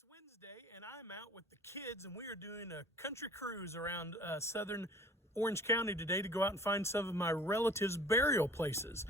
It's Wednesday, and I'm out with the kids, and we are doing a country cruise around southern Orange County today to go out and find some of my relatives' burial places.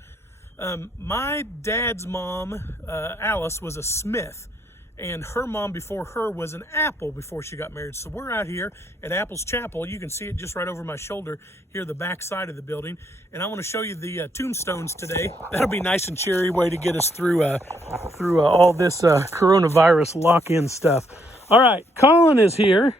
My dad's mom, Alice, was a Smith, and her mom before her was an Apple before she got married. So we're out here at Apple's Chapel. You can see it just right over my shoulder here, the back side of the building. And I want to show you the tombstones today. That'll be nice and cheery way to get us through all this coronavirus lock-in stuff. All right, Colin is here.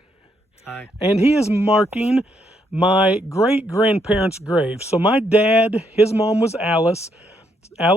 Hi. And he is marking my great-grandparents' grave. So my dad, his mom was Alice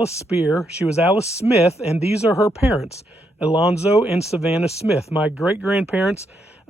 Spear. She was Alice Smith, and these are her parents, Alonzo and Savannah Smith. My great-grandparents,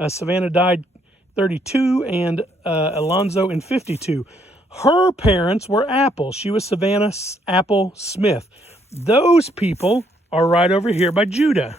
Savannah died 32 and Alonzo in 52. Her parents were Apple. She was Savannah Apple Smith. Those people are right over here by Judah.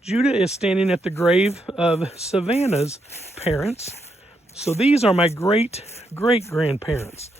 Judah is standing at the grave of Savannah's parents. So these are my great-great-grandparents,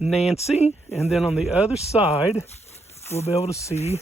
Nancy, and then on the other side, we'll be able to see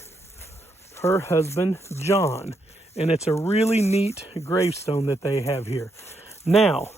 her husband, John. And it's a really neat gravestone that they have here. Now,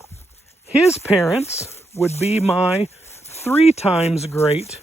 his parents would be my 3 times great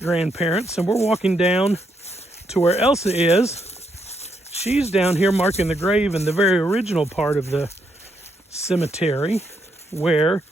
grandparents. And we're walking down to where Elsa is. She's down here marking the grave in the very original part of the cemetery where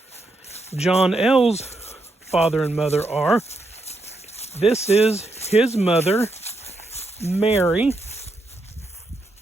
John L's father and mother are. This is his mother, Mary.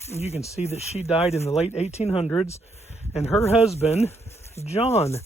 You can see that she died in the late 1800s, and her husband, John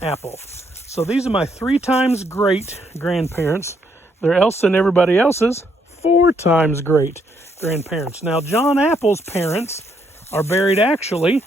Apple. So these are my 3 times great grandparents. They're Elsa and everybody else's 4 times great grandparents. Now, John Apple's parents are buried actually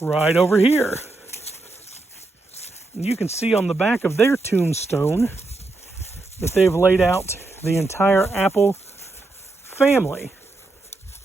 right over here. You can see on the back of their tombstone that they've laid out the entire Apple family,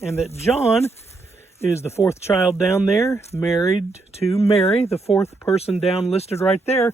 and that John is the 4th child down there, married to Mary, the 4th person down listed right there.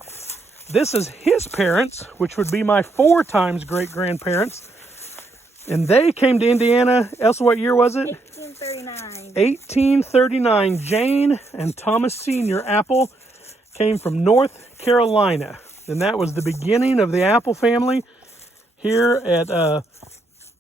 This is his parents, which would be my 4 times great-grandparents, and they came to Indiana. Elsa, what year was it? 1839. 1839. Jane and Thomas Sr. Apple came from North Carolina, and that was the beginning of the Apple family here at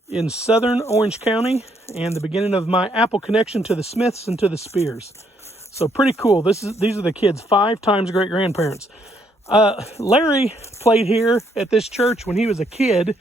in southern Orange County, and the beginning of my Apple connection to the Smiths and to the Spears. So pretty cool. These are the kids' 5 times great grandparents. Larry played here at this church when he was a kid,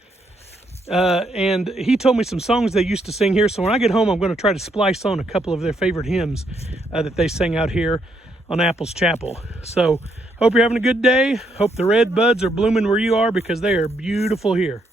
and he told me some songs they used to sing here. So when I get home, I'm going to try to splice on a couple of their favorite hymns that they sang out here on Apple's Chapel. So hope you're having a good day. Hope the red buds are blooming where you are, because they are beautiful here.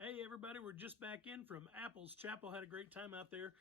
Hey everybody, we're just back in from Apple's Chapel. Had a great time out there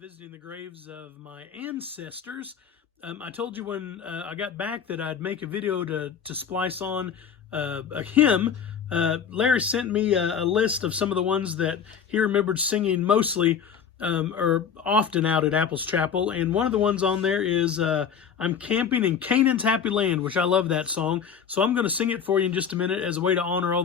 visiting the graves of my ancestors. I told you when I got back that I'd make a video to splice on a hymn. Larry sent me a list of some of the ones that he remembered singing mostly or often out at Apple's Chapel, and one of the ones on there is I'm Camping in Canaan's Happy Land, which I love that song. So I'm going to sing it for you in just a minute as a way to honor all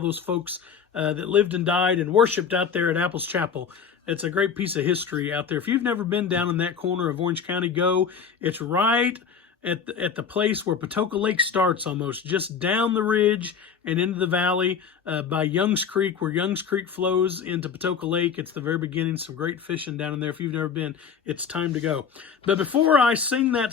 those folks that lived and died and worshiped out there at Apple's Chapel. It's a great piece of history out there. If you've never been down in that corner of Orange County, go. It's right at the place where Patoka Lake starts, almost just down the ridge and into the valley by Youngs Creek, where Youngs Creek flows into Patoka Lake. It's the very beginning. Some great fishing down in there. If you've never been, it's time to go. But before I sing that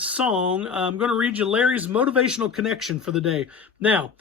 song, I'm going to read you Larry's motivational connection for the day. Now,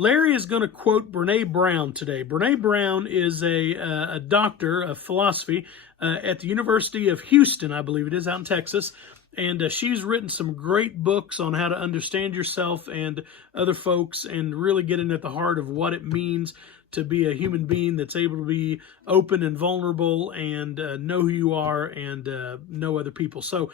Larry is going to quote Brene Brown today. Brene Brown is a doctor of philosophy at the University of Houston, I believe it is, out in Texas. And she's written some great books on how to understand yourself and other folks and really getting at the heart of what it means to be a human being that's able to be open and vulnerable and know who you are and know other people. So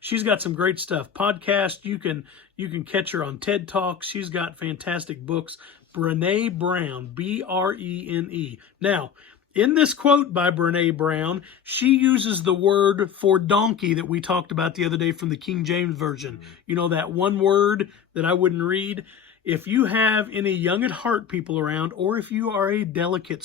she's got some great stuff. Podcast, you can catch her on TED Talks. She's got fantastic books. Brene Brown, B-R-E-N-E. Now, in this quote by Brene Brown, she uses the word for donkey that we talked about the other day from the King James Version. You know, that one word that I wouldn't read? if you have any young at heart people around, or if you are a delicate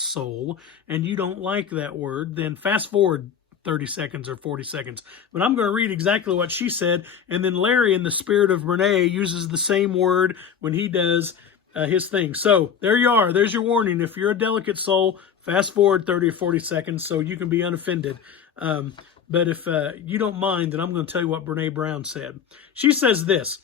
soul and you don't like that word, then fast forward 30 seconds or 40 seconds. But I'm going to read exactly what she said, and then Larry, in the spirit of Brene, uses the same word when he does his thing. So there you are. There's your warning. If you're a delicate soul, fast forward 30 or 40 seconds so you can be unoffended. But if you don't mind, then I'm going to tell you what Brene Brown said. She says this: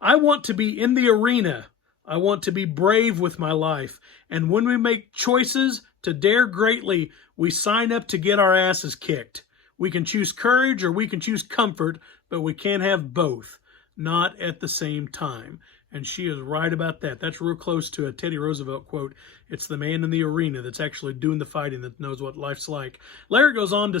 I want to be in the arena. I want to be brave with my life. And when we make choices to dare greatly, we sign up to get our asses kicked. We can choose courage or we can choose comfort, but we can't have both, not at the same time. And she is right about that. That's real close to a Teddy Roosevelt quote. It's the man in the arena that's actually doing the fighting that knows what life's like. Larry goes on to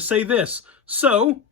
say this: so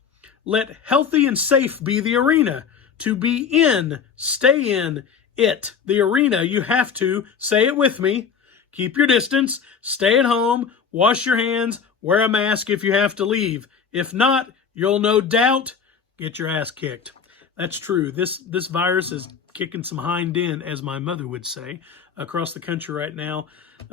let healthy and safe be the arena. To be in, stay in it. The arena, you have to, say it with me, keep your distance, stay at home, wash your hands, wear a mask if you have to leave. If not, you'll no doubt get your ass kicked. That's true. This virus is kicking some hind end, as my mother would say, across the country right now.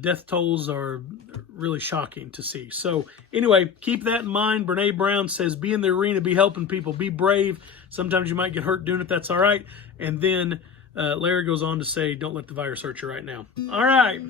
Death tolls are really shocking to see. So anyway, keep that in mind. Brene Brown says, be in the arena, be helping people, be brave. Sometimes you might get hurt doing it. That's all right. And then Larry goes on to say, don't let the virus hurt you right now. All right.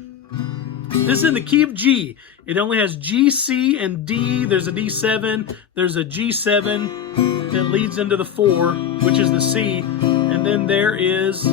This is in the key of G. It only has G, C, and D. There's a D7. There's a G7 that leads into the 4, which is the C. And then there is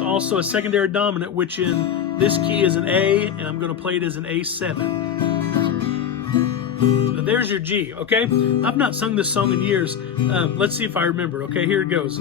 also a secondary dominant, which in this key is an A, and I'm going to play it as an A7. But there's your G, okay? I've not sung this song in years. Let's see if I remember, okay? Here it goes.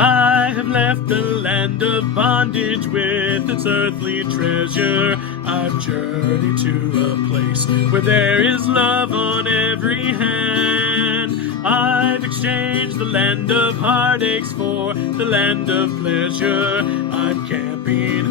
I have left the land of bondage with its earthly treasure. I've journeyed to a place where there is love on every hand. I've exchanged the land of heartaches for the land of pleasure. I'm camping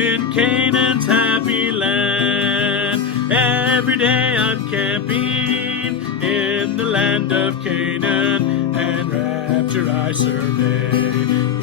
in Canaan's happy land. Every day I'm camping in the land of Canaan, and rapture I survey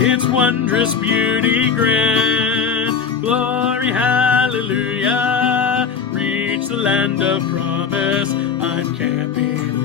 its wondrous beauty grand. Glory, hallelujah, reach the land of promise. I'm camping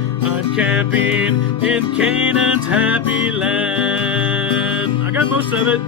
in Canaan's happy land. I got most of it.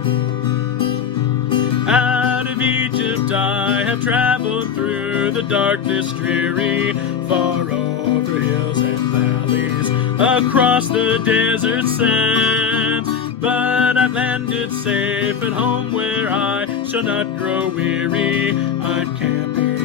Out of Egypt I have traveled through the darkness dreary, far over hills and valleys, across the desert sands. But I've landed safe at home where I shall not grow weary. I'm camping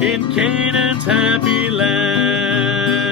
in Canaan's happy land.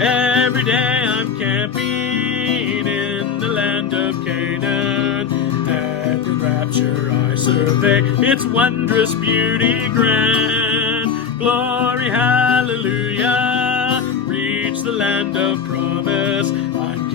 Every day I'm camping in the land of Canaan, and in rapture I survey its wondrous beauty grand. Glory, hallelujah, reach the land of promise. I'm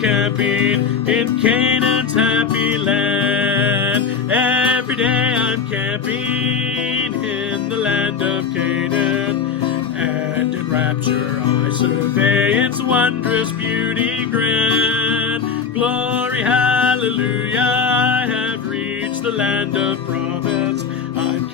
camping in Canaan's happy land. Every day I'm camping in the land of Canaan, and in rapture I survey its wondrous beauty grand. Glory, hallelujah, I have reached the land of promise. I'm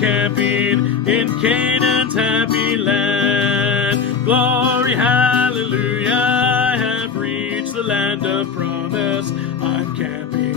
camping in Canaan's happy land. Glory, hallelujah, I have reached the land of promise. I'm camping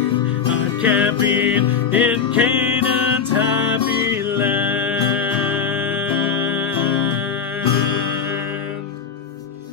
in Canaan's happy land.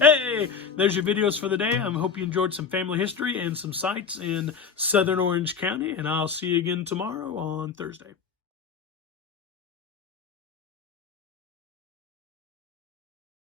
Hey, there's your videos for the day. I hope you enjoyed some family history and some sights in Southern Orange County, and I'll see you again tomorrow on Thursday.